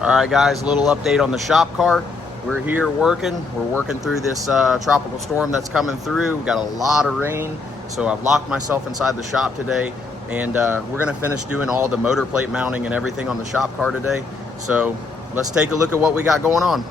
All right, guys, a little update on the shop car. We're here working. We're working through this tropical storm that's coming through. We got a lot of rain, so I've locked myself inside the shop today, and we're gonna finish doing all the motor plate mounting and everything on the shop car today. So let's take a look at what we got going on.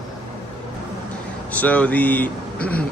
So the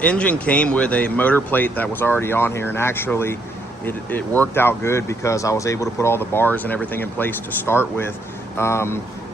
engine came with a motor plate that was already on here, and actually it worked out good because I was able to put all the bars and everything in place to start with.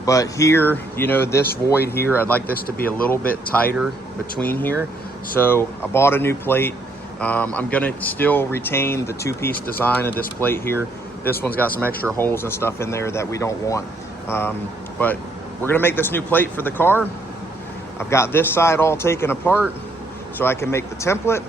But here, you know, this void here, I'd like this to be a little bit tighter between here. So I bought a new plate. I'm gonna still retain the two-piece design of this plate here. This one's got some extra holes and stuff in there that we don't want. But we're gonna make this new plate for the car. I've got this side all taken apart so I can make the template.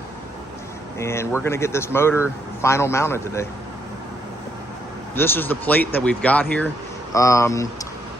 And we're gonna get this motor final mounted today. This is the plate that we've got here.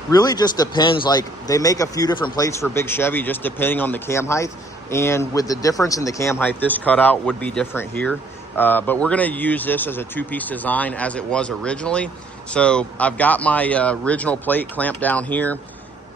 Really just depends, like they make a few different plates for big Chevy just depending on the cam height, and with the difference in the cam height, this cutout would be different here. But we're gonna use this as a two-piece design as it was originally. So I've got my original plate clamped down here.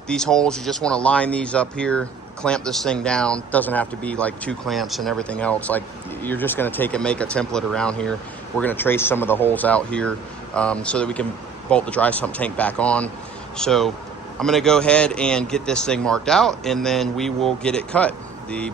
These holes, you just want to line these up here, clamp this thing down. Doesn't have to be like two clamps and everything else. Like you're just gonna take and make a template around here. We're gonna trace some of the holes out here so that we can bolt the dry sump tank back on. So I'm gonna go ahead and get this thing marked out, and then we will get it cut. The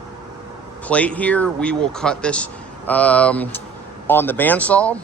plate here, we will cut this on the bandsaw.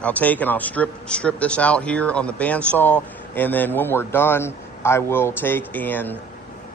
I'll take and I'll strip this out here on the bandsaw, and then when we're done, I will take and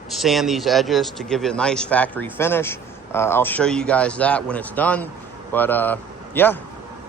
sand these edges to give it a nice factory finish. I'll show you guys that when it's done, but yeah,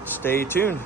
stay tuned.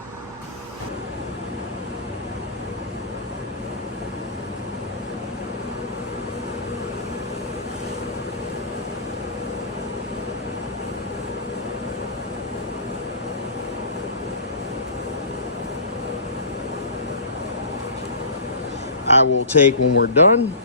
I will take when we're done,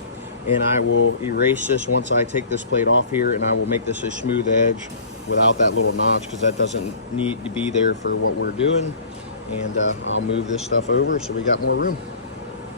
and I will erase this once I take this plate off here, and I will make this a smooth edge without that little notch because that doesn't need to be there for what we're doing. And I'll move this stuff over so we got more room.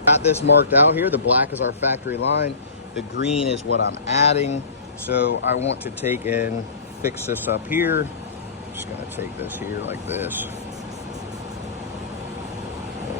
Got this marked out here. The black is our factory line. The green is what I'm adding. So I want to take and fix this up here. Just gonna take this here like this.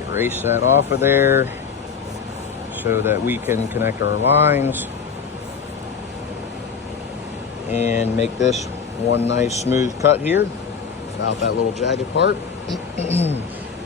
Erase that off of there, so that we can connect our lines and make this one nice smooth cut here without that little jagged part.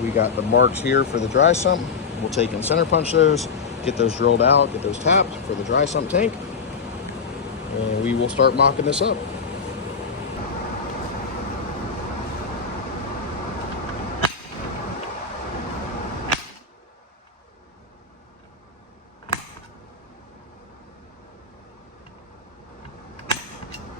We got the marks here for the dry sump. We'll take and center punch those, get those drilled out, get those tapped for the dry sump tank, and we will start mocking this up.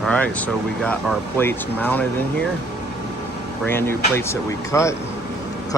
All right, so we got our plates mounted in here. Brand new plates that we cut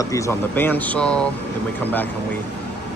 these on the bandsaw. Then we come back and we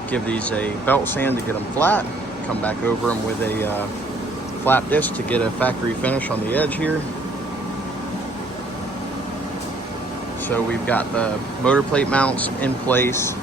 give these a belt sand to get them flat. Come back over them with a flat disc to get a factory finish on the edge here. So we've got the motor plate mounts in place.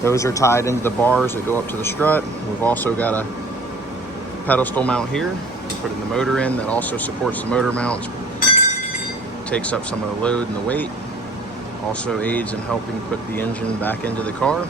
Those are tied into the bars that go up to the strut. We've also got a pedestal mount here. Putting the motor in that also supports the motor mounts, takes up some of the load and the weight, also aids in helping put the engine back into the car.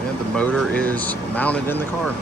And the motor is mounted in the car.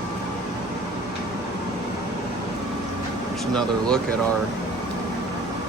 Here's another look at our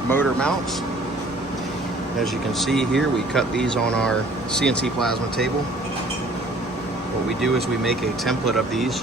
motor mounts. As you can see here, we cut these on our CNC plasma table. What we do is we make a template of these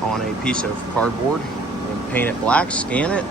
on a piece of cardboard and paint it black, scan it.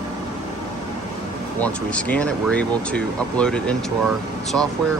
Once we scan it, we're able to upload it into our software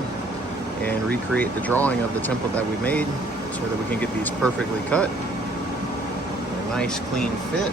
and recreate the drawing of the template that we made so that we can get these perfectly cut. A nice clean fit.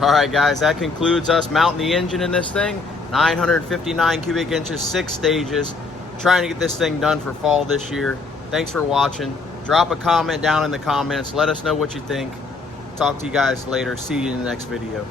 All right, guys, that concludes us mounting the engine in this thing. 959 cubic inches, 6 stages. Trying to get this thing done for fall this year. Thanks for watching. Drop a comment down in the comments. Let us know what you think. Talk to you guys later. See you in the next video.